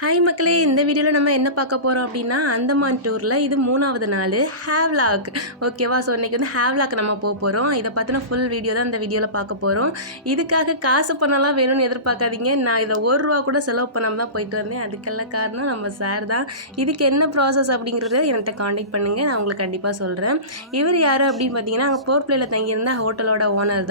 Hi மக்களே, இந்த வீடியோவில் நம்ம என்ன பார்க்க போகிறோம் அப்படின்னா அந்தமான் டூரில் இது 3வது நாள் ஹேவ்லாக். ஓகேவா? ஸோ இன்றைக்கி வந்து ஹேவ்லாக் நம்ம போக போகிறோம். இதை பற்றின ஃபுல் வீடியோ தான் இந்த வீடியோவில் பார்க்க போகிறோம். இதுக்காக காசு பணம்லாம் வேணும்னு எதிர்பார்க்காதீங்க. நான் இதை ரூபா கூட செலவு பண்ணாமல் தான் போயிட்டு வந்தேன். அதுக்கெல்லாம் காரணம் நம்ம சார் தான். இதுக்கு என்ன ப்ராசஸ் அப்படிங்கிறத என்கிட்ட காண்டாக்ட் பண்ணுங்கள், நான் உங்களுக்கு கண்டிப்பாக சொல்கிறேன். இவர் யார் அப்படின்னு பார்த்தீங்கன்னா அங்கே போர்ட் பிளேயில் தங்கியிருந்த ஹோட்டலோட ஓனர்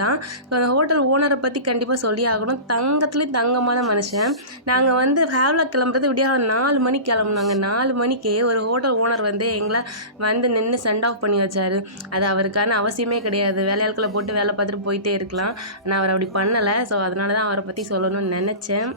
தான். ஸோ அந்த ஹோட்டல் ஓனரை பற்றி கண்டிப்பாக சொல்லி ஆகணும். தங்கத்துலேயும் தங்கமான மனுஷன். நாங்கள் வந்து ஹேவ்லாக் கிளம்புறது விடியா 4 மணிக்கு கிளம்புனாங்க. 4 மணிக்கு ஒரு ஹோட்டல் ஓனர் வந்து எங்களை வந்து நின்று சென்ட் ஆஃப் பண்ணி வச்சார். அது அவருக்கான அவசியமே கிடையாது. வேலையாட்களை போட்டு வேலை பார்த்துட்டு போயிட்டே இருக்கலாம். நான் அவர் அப்படி பண்ணலை. ஸோ அதனால தான் அவரை பற்றி சொல்லணும்னு நினச்சேன்.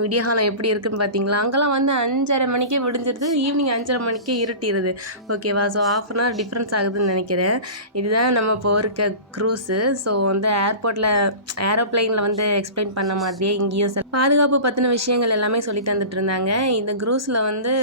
விடியகாலம் எப்படி இருக்குன்னு பார்த்தீங்களா? அங்கெல்லாம் வந்து 5:30 மணிக்கே விடிஞ்சிருது, ஈவினிங் 5:30 மணிக்கே இருட்டிடுது. ஓகேவா? ஸோ ½ அன் ஹவர் டிஃப்ரென்ஸ் ஆகுதுன்னு நினைக்கிறேன். இதுதான் நம்ம இப்போ இருக்க க்ரூஸு. ஸோ வந்து ஏரோப்ளைனில் வந்து எக்ஸ்பிளைன் பண்ண மாதிரியே இங்கேயும் பாதுகாப்பு பற்றின விஷயங்கள் எல்லாமே சொல்லி தந்துட்டு இருந்தாங்க. இந்த க்ரூஸில் வந்து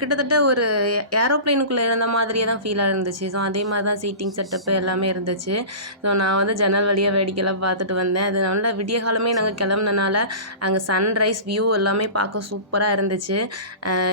கிட்டத்தட்ட ஒரு ஏரோப்ளைனுக்குள்ளே இருந்த மாதிரியே தான் ஃபீலாக இருந்துச்சு. ஸோ அதே மாதிரி தான் சீட்டிங் செட்டப்பு எல்லாமே இருந்துச்சு. ஸோ நான் வந்து ஜன்னல் வழியாக வேடிக்கைலாம் பார்த்துட்டு வந்தேன். அது நல்ல விடிய காலமே நாங்கள் கிளம்புனனால அங்கே சன்ரைஸ் வியூ எல்லாமே பார்க்க சூப்பராக இருந்துச்சு.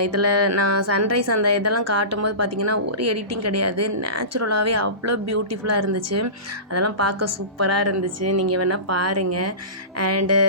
இதில் நான் சன்ரைஸ் அந்த இதெல்லாம் காட்டும்போது பார்த்திங்கன்னா ஒரு எடிட்டிங் கிடையாது, நேச்சுரலாகவே அவ்வளோ பியூட்டிஃபுல்லாக இருந்துச்சு. அதெல்லாம் பார்க்க சூப்பராக இருந்துச்சு. நீங்கள் வேணால் பாருங்கள். அண்டு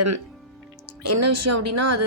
என்ன விஷயம் அப்படின்னா, அது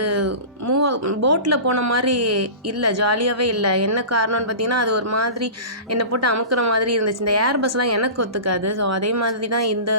போட்டில் போன மாதிரி இல்லை, ஜாலியாகவே இல்லை. என்ன காரணம்னு பார்த்தீங்கன்னா, அது ஒரு மாதிரி என்னை போட்டு அமுக்கிற மாதிரி இருந்துச்சு. இந்த ஏர் பஸ்லாம் எனக்கு ஒத்துக்காது. ஸோ அதே மாதிரி தான் இந்த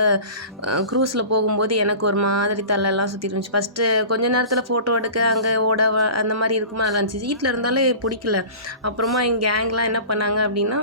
க்ரூஸில் போகும்போது எனக்கு ஒரு மாதிரி தலையெல்லாம் சுற்றி இருந்துச்சு. ஃபஸ்ட்டு கொஞ்ச நேரத்தில் ஃபோட்டோ எடுக்க அங்கே ஓட அந்த மாதிரி இருக்குமா நல்லா இருந்துச்சு. சீட்டில் இருந்தாலே பிடிக்கல. அப்புறமா எங்கள் கேங்லாம் என்ன பண்ணாங்க அப்படின்னா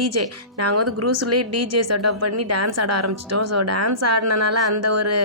டிஜே, நாங்கள் வந்து க்ரூஸ்லேயே டிஜே செட்டப் பண்ணி டான்ஸ் ஆட ஆரம்பிச்சிட்டோம். ஸோ டான்ஸ் ஆடினனால அந்த ஒரு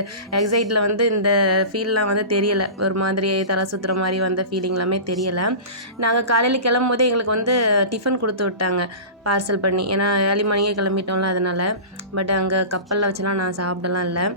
எக்ஸைட்டில் வந்து இந்த ஃபீல்லாம் வந்து தெரியலை. ஒரு மாதிரி தலை சுற்றுற மாதிரி வந்த ஃபீலிங் எல்லாமே தெரியலை. நாங்கள் காலையில் கிளம்பும் போதே எங்களுக்கு வந்து டிஃபன் கொடுத்து விட்டாங்க பார்சல் பண்ணி. ஏன்னா ஏர்லி மார்னிங்கே கிளம்பிட்டோம்ல, அதனால். பட் அங்கே கப்பலில் வச்சுலாம் நான் சாப்பிடலாம் இல்லை.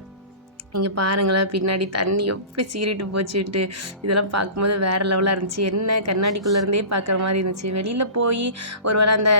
இங்கே பாருங்களேன், பின்னாடி தண்ணி எப்படி சீறிட்டு போச்சுட்டு இதெல்லாம் பார்க்கும்போது வேறு லெவலாக இருந்துச்சு. என்ன கண்ணாடிக்குள்ளேருந்தே பார்க்குற மாதிரி இருந்துச்சு. வெளியில் போய் ஒரு வேளை அந்த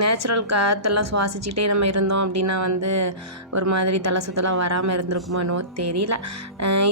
நேச்சுரல் காற்றெல்லாம் சுவாசிச்சுட்டே நம்ம இருந்தோம் அப்படின்னா வந்து ஒரு மாதிரி தலை சுத்தலாம் வராமல் இருந்திருக்குமோ என்னோ தெரியல.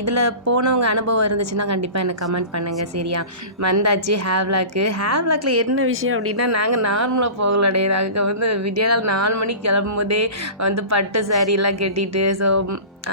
இதில் போனவங்க அனுபவம் இருந்துச்சுன்னா கண்டிப்பாக எனக்கு கமெண்ட் பண்ணுங்கள். சரியா? வந்தாச்சு ஹேவ்லாக்கில் என்ன விஷயம் அப்படின்னா, நாங்கள் நார்மலாக போகலடைய. நாங்கள் வந்து விடியகால் 4 மணிக்கு கிளம்பும்போதே வந்து பட்டு சாரீலாம் கட்டிட்டு, ஸோ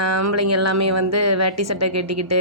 ஆம்பளைங்க எல்லாமே வந்து வேட்டி சட்டை கட்டிக்கிட்டு,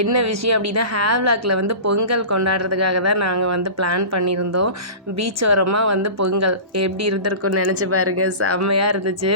என்ன விஷயம் அப்படின்னா ஹேவ்லாக்கில் வந்து பொங்கல் கொண்டாடுறதுக்காக தான் நாங்கள் வந்து பிளான் பண்ணியிருந்தோம். பீச் ஓரமாக வந்து பொங்கல் எப்படி இருந்திருக்குன்னு நினச்சி பாருங்கள், செம்மையாக இருந்துச்சு.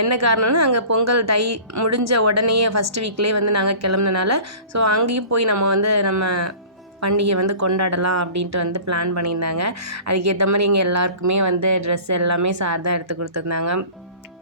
என்ன காரணம்னா அங்கே பொங்கல் முடிஞ்ச உடனேயே ஃபஸ்ட் வீக்லேயே வந்து நாங்கள் கிளம்புனனால, ஸோ அங்கேயும் போய் நம்ம பண்டிகை வந்து கொண்டாடலாம் அப்படின்ட்டு வந்து பிளான் பண்ணியிருந்தாங்க. அதுக்கேற்ற மாதிரி எங்கள் எல்லாருக்குமே வந்து ட்ரெஸ் எல்லாமே சார் தான் எடுத்து கொடுத்துருந்தாங்க.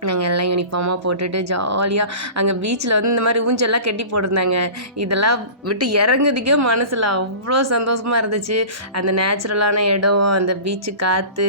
நாங்கள் எல்லாம் யூனிஃபார்மாக போட்டுட்டு ஜாலியாக அங்கே பீச்சில் வந்து இந்த மாதிரி ஊஞ்சல்லாம் கட்டி போட்டிருந்தாங்க. இதெல்லாம் விட்டு இறங்குறதுக்கே மனசில் அவ்வளோ சந்தோஷமாக இருந்துச்சு. அந்த நேச்சுரலான இடம், அந்த பீச்சு காற்று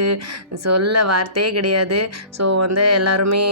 சொல்ல வார்த்தையே கிடையாது. ஸோ வந்து எல்லாருமே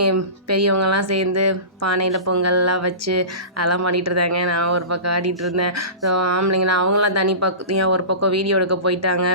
பெரியவங்கெல்லாம் சேர்ந்து பானையில் பொங்கல்லாம் வச்சு அதெல்லாம் பண்ணிகிட்டு இருந்தாங்க. நான் ஒரு பக்கம் ஆடிட்டு இருந்தேன். ஸோ ஆம்பளைங்களாம் அவங்களாம் தனி பக்கம் ஒரு பக்கம் வீடியோ எடுக்க போயிட்டாங்க.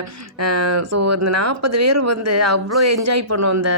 ஸோ இந்த 40 பேர் வந்து அவ்வளோ என்ஜாய் பண்ணோம். இந்த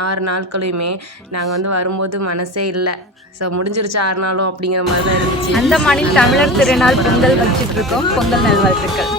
6 நாட்களையுமே நாங்கள் வந்து வரும்போது மனசே இல்லை. ஸோ முடிஞ்சிருச்சு 6 நாளும் அப்படிங்கிற மாதிரி தான் இருந்துச்சு. அந்தமானில் தமிழர் திருநாள் பொங்கல் வச்சுட்டு இருக்கோம். பொங்கல் நல்வாழ்த்துக்கள்.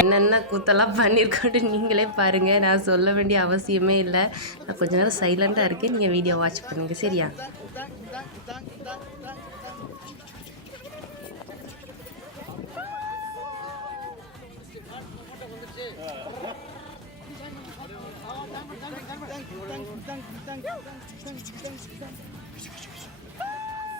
என்னென்ன கூத்தெல்லாம் பண்ணியிருக்கோட்டு நீங்களே பாருங்கள். நான் சொல்ல வேண்டிய அவசியமே இல்லை. நான் கொஞ்ச நேரம் சைலண்ட்டாக இருக்கேன், நீங்கள் வீடியோ வாட்ச் பண்ணுங்கள். சரியா?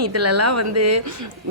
இதிலலாம் வந்து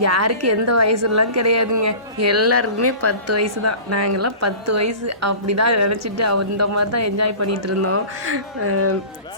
யாருக்கு எந்த வயசுலாம் கிடையாதுங்க. எல்லாருக்குமே 10 வயசு தான். நாங்கள்லாம் 10 வயசு அப்படி தான் நினச்சிட்டு அந்த மாதிரி தான் என்ஜாய் பண்ணிகிட்டு இருந்தோம்.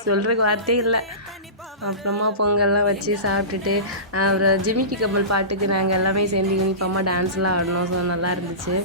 சொல்கிறதுக்கு வார்த்தையே இல்லை. அப்புறமா பொங்கல்லாம் வச்சு சாப்பிட்டுட்டு அப்புறம் ஜிமிக்கி கம்மல் பாட்டுக்கு நாங்கள் எல்லாமே சேர்ந்து யூனிஃபார்மாக டான்ஸ்லாம் ஆடினோம். ஸோ நல்லா இருந்துச்சு.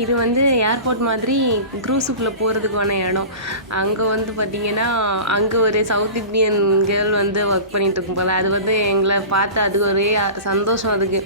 இது வந்து ஏர்போர்ட் மாதிரி க்ரூஸுக்குள்ளே போகிறதுக்கான இடம். அங்கே வந்து பார்த்திங்கன்னா அங்கே ஒரு சவுத் இந்தியன் கேர்ள் வந்து ஒர்க் பண்ணிகிட்டு இருக்கும் போல். அது வந்து எங்களை பார்த்து அது ஒரே சந்தோஷம் அதுக்கு.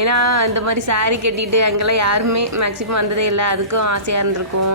ஏன்னா இந்த மாதிரி சாரீ கட்டிட்டு அங்கெல்லாம் யாருமே மேக்ஸிமம் வந்ததே இல்லை. அதுக்கும் ஆசையாக இருந்திருக்கும்.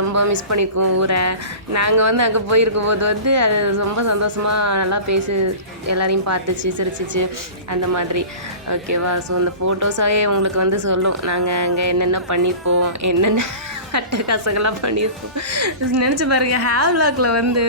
ரொம்ப மிஸ் பண்ணியிருக்கோம் ஊரை. நாங்கள் வந்து அங்கே போயிருக்கும் போது வந்து அது ரொம்ப சந்தோஷமாக நல்லா எல்லாரையும் பார்த்துச்சு, சிரிச்சிச்சு. அந்த மாதிரி ஓகேவா. ஸோ அந்த ஃபோட்டோஸாவே உங்களுக்கு வந்து சொல்லும் நாங்கள் அங்கே என்னென்ன பண்ணியிருப்போம், என்னென்ன அட்டகாசங்கள்லாம் பண்ணியிருப்போம். நினச்சி பாருங்கள், ஹேவ்லாகில் வந்து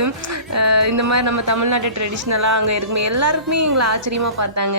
இந்த மாதிரி நம்ம தமிழ்நாட்டு ட்ரெடிஷ்னலாக அங்கே இருக்குமே எல்லாருக்குமே எங்களை ஆச்சரியமாக பார்த்தாங்க.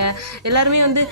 எல்லாருமே வந்து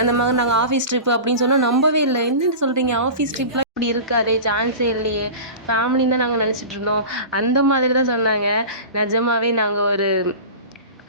அந்த மாதிரி நாங்கள் ஆஃபீஸ் ட்ரிப்பு அப்படின்னு சொன்னால் நம்பவே இல்லை. என்னென்னு சொல்கிறீங்க, ஆஃபீஸ் ட்ரிப்லாம் இப்படி இருக்காதே, சான்ஸே இல்லையே, ஃபேமிலின்னு தான் நாங்கள் நினச்சிட்டு இருந்தோம். அந்த மாதிரி தான் சொன்னாங்க. நிஜமாவே நாங்கள் ஒரு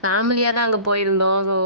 ஃபேமிலியாக தான் அங்கே போயிருந்தோம். ஸோ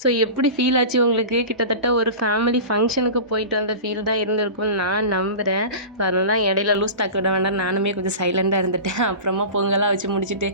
ஸோ எப்படி ஃபீல் ஆச்சு உங்களுக்கு? கிட்டத்தட்ட ஒரு ஃபேமிலி ஃபங்க்ஷனுக்கு போயிட்டு வந்த ஃபீல் தான் இருந்திருக்கும்னு நான் நம்புகிறேன். ஸோ அதனால தான் இடையில லூஸ் டாக் விட வேண்டாம், நானுமே கொஞ்சம் சைலண்டாக இருந்துட்டேன். அப்புறமா பொங்கலாக வச்சு முடிச்சுட்டு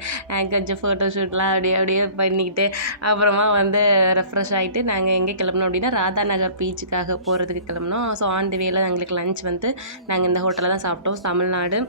கொஞ்சம் ஃபோட்டோ ஷூட்லாம் அப்படியே அப்படியே பண்ணிக்கிட்டு அப்புறமா வந்து ரெஃப்ரெஷ் ஆகிட்டு நாங்கள் எங்கே கிளம்புனோம் அப்படின்னா ராதா நகர் பீச்சுக்காக போகிறதுக்கு கிளம்புனோம். ஸோ ஆன் தி வேல எங்களுக்கு லஞ்ச் வந்து நாங்கள் இந்த ஹோட்டலில் தான் சாப்பிட்டோம். தமிழ்நாடு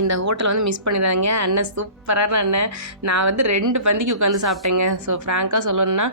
இந்த ஹோட்டலை வந்து மிஸ் பண்ணிடுறாங்க. அண்ணன் சூப்பரான அண்ணன். நான் வந்து 2 பந்திக்கு உட்காந்து சாப்பிட்டேங்க. ஸோ ஃப்ராங்காக சொல்லணும்னா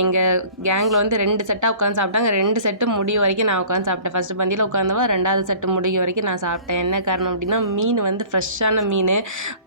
எங்கள் கேங்கில் வந்து 2 செட்டாக உட்காந்து சாப்பிட்டாங்க. 2 செட்டு முடிய வரைக்கும் நான் உட்காந்து சாப்பிட்டேன். ஃபஸ்ட்டு பந்தியில் உட்காந்தவா 2வது செட்டு முடிய வரைக்கும் நான் சாப்பிட்டேன். என்ன காரணம் அப்படின்னா மீன் வந்து ஃப்ரெஷ்ஷான மீன்,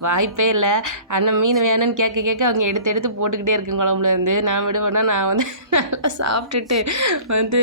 வாய்ப்பே இல்லை. அண்ணன் மீன் வேணும்னு கேட்க கேட்க அவங்க எடுத்து எடுத்து போட்டுக்கிட்டே இருக்கேன் குழம்புலேருந்து. நான் விடுவேன்னா நான் வந்து நல்லா சாப்பிட்டுட்டு வந்து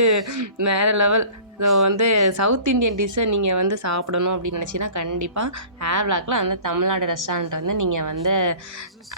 வேறு லெவல். ஸோ வந்து சவுத் இந்தியன் டிஷ்ஷை நீங்கள் வந்து சாப்பிடணும் அப்படின்னு நினச்சிங்கன்னா கண்டிப்பாக ஹேவ்லாகில் அந்த தமிழ்நாடு ரெஸ்டாரண்ட் வந்து நீங்கள் வந்து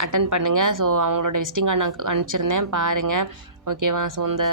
அட்டன் பண்ணுங்கள். ஸோ அவங்களோட விசிட்டிங் கார்டு நான் அனுப்பிச்சிருந்தேன், பாருங்கள். ஓகேவா. ஸோ இந்த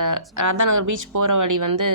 ராதாநகர் பீச் போகிற வழி வந்து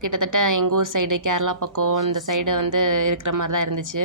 கிட்டத்தட்ட எங்கள் ஊர் சைடு கேரளா பக்கம் இந்த சைடு வந்து இருக்கிற மாதிரி தான் இருந்துச்சு.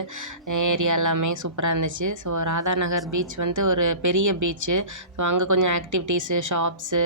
ஏரியா எல்லாமே சூப்பராக இருந்துச்சு. ஸோ ராதாநகர் பீச் வந்து ஒரு பெரிய பீச்சு. ஸோ அங்கே கொஞ்சம் ஆக்டிவிட்டீஸு, ஷாப்ஸு,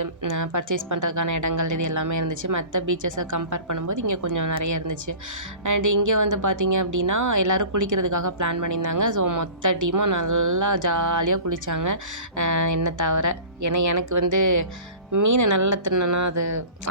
பர்ச்சேஸ் பண்ணுறதுக்கான இடங்கள் இது எல்லாமே இருந்துச்சு. மற்ற பீச்சஸை கம்பேர் பண்ணும்போது இங்கே கொஞ்சம் நிறைய இருந்துச்சு. அண்ட் இங்கே வந்து பார்த்திங்க அப்படின்னா எல்லோரும் குளிக்கிறதுக்காக பிளான் பண்ணியிருந்தாங்க. ஸோ மொத்த டீமும் நல்லா ஜாலியாக குளித்தாங்க என்னை தவிர. ஏன்னா எனக்கு வந்து மீனை நல்லா தின்னனா அது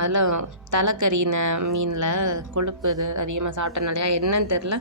அதில் தலைக்கறின மீனில் கொழுப்பு இது அதிகமாக சாப்பிட்டனாலையா என்னன்னு தெரில,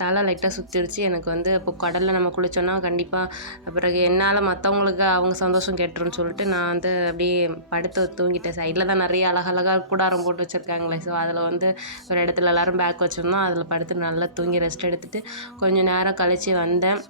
தலை லைட்டாக சுற்றிடுச்சு எனக்கு வந்து. இப்போ கடலில் நம்ம குளித்தோன்னா கண்டிப்பாக பிறகு என்னால் மற்றவங்களுக்கு அவங்க சந்தோஷம் கெட்டுருன்னு சொல்லிட்டு நான் வந்து அப்படியே படுத்து தூங்கிட்டேன். சைடில் தான் நிறைய அழகழகாக கூடாரம் போட்டு வச்சுருக்காங்களே. ஸோ அதில் வந்து ஒரு இடத்துல எல்லோரும் பேக் வச்சுருந்தோம். அதில் படுத்து நல்லா தூங்கி ரெஸ்ட் எடுத்துகிட்டு கொஞ்சம் நேரம் கழித்து வந்தேன்.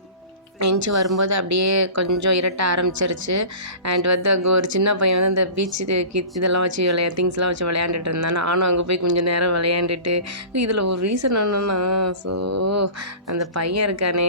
எஞ்சி வரும்போது அப்படியே கொஞ்சம் இருட்ட ஆரம்பிச்சிருச்சு. அண்ட் வந்து அங்கே ஒரு சின்ன பையன் வந்து அந்த பீச் இதெல்லாம் வச்சு திங்ஸ்லாம் வச்சு விளையாண்டுட்டு இருந்தான். நானும் அங்கே போய் கொஞ்சம் நேரம் விளையாண்டுட்டு, இதில் ஒரு ரீசன் என்னன்னா, ஸோ அந்த பையன் இருக்கானே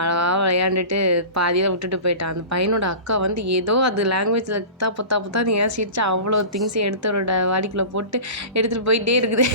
அழகாக விளையாண்டுட்டு பாதியில் விட்டுட்டு போயிட்டான். அந்த பையனோட அக்கா வந்து ஏதோ அது லாங்குவேஜில் புத்தா ஏசிடுச்சு. அவ்வளோ திங்ஸையும் எடுத்து அவரோட வாடிக்குள்ளே போட்டு எடுத்துகிட்டு போயிட்டே இருக்குது.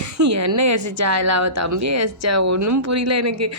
என்ன ஏசிச்சா இல்லை அவன் தம்பியே ஏசிச்சா ஒன்றும் புரியல எனக்கு.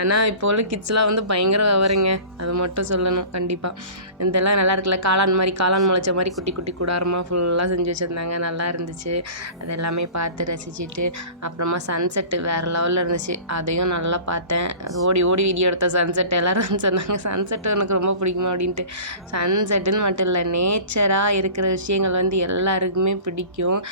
ஆனால் இப்போ உள்ள கிட்ஸ்லாம் வந்து பயங்கர விவரங்க, அது மட்டும் சொல்லணும். கண்டிப்பாக இதெல்லாம் நல்லா இருக்குல்ல, காளான் முளைச்ச மாதிரி குட்டி குட்டி கூடாரமாக ஃபுல்லாக செஞ்சு வச்சுருந்தாங்க. நல்லா இருந்துச்சு. அது எல்லாமே பார்த்து ரசிச்சுட்டு அப்புறமா சன்செட்டு வேறு லெவலில் இருந்துச்சு. அதையும் நல்லா பார்த்தேன். ஓடி ஓடி வீடியோ எடுத்த சன்செட். எல்லோரும் சொன்னாங்க சன்செட்டு எனக்கு ரொம்ப பிடிக்குமா அப்படின்ட்டு. சன்செட்டுன்னு மட்டும் இல்லை, நேச்சராக இருக்கிற விஷயங்கள் வந்து எல்லாருக்குமே பிடிக்கும்.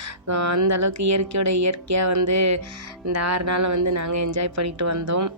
அந்தளவுக்கு இயற்கையாக வந்து இந்த 6 நாள் வந்து நாங்கள் என்ஜாய் பண்ணிட்டு வந்தோம்.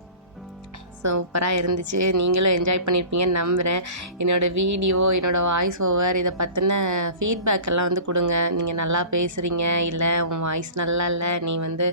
சூப்பராக இருந்துச்சு. நீங்களும் என்ஜாய் பண்ணியிருப்பீங்கன்னு நம்புகிறேன். என்னோடய வீடியோ, என்னோடய வாய்ஸ் ஓவர் இதை பற்றின ஃபீட்பேக் எல்லாம் வந்து கொடுங்க. நீங்கள் நல்லா பேசுகிறீங்க, இல்லை உன் வாய்ஸ் நல்லா இல்லை, நீ வந்து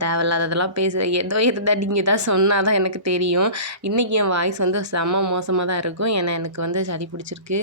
தேவையில்லாததெல்லாம் பேசுகிற, ஏதோ இருந்தால் நீங்கள் தான் சொன்னால் தான் எனக்கு தெரியும். இன்றைக்கி என் வாய்ஸ் வந்து செம்ம மோசமாக தான் இருக்கும். ஏன்னா எனக்கு வந்து சளி பிடிச்சிருக்கு.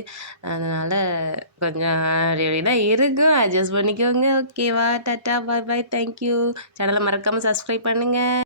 அதனால் கொஞ்சம் அப்படி தான் இருக்கும். அட்ஜஸ்ட் பண்ணிக்கோங்க. ஓகேவா. டாட்டா, பாய் பாய், தேங்க்யூ. சேனலை மறக்காமல் சப்ஸ்கிரைப் பண்ணுங்கள்.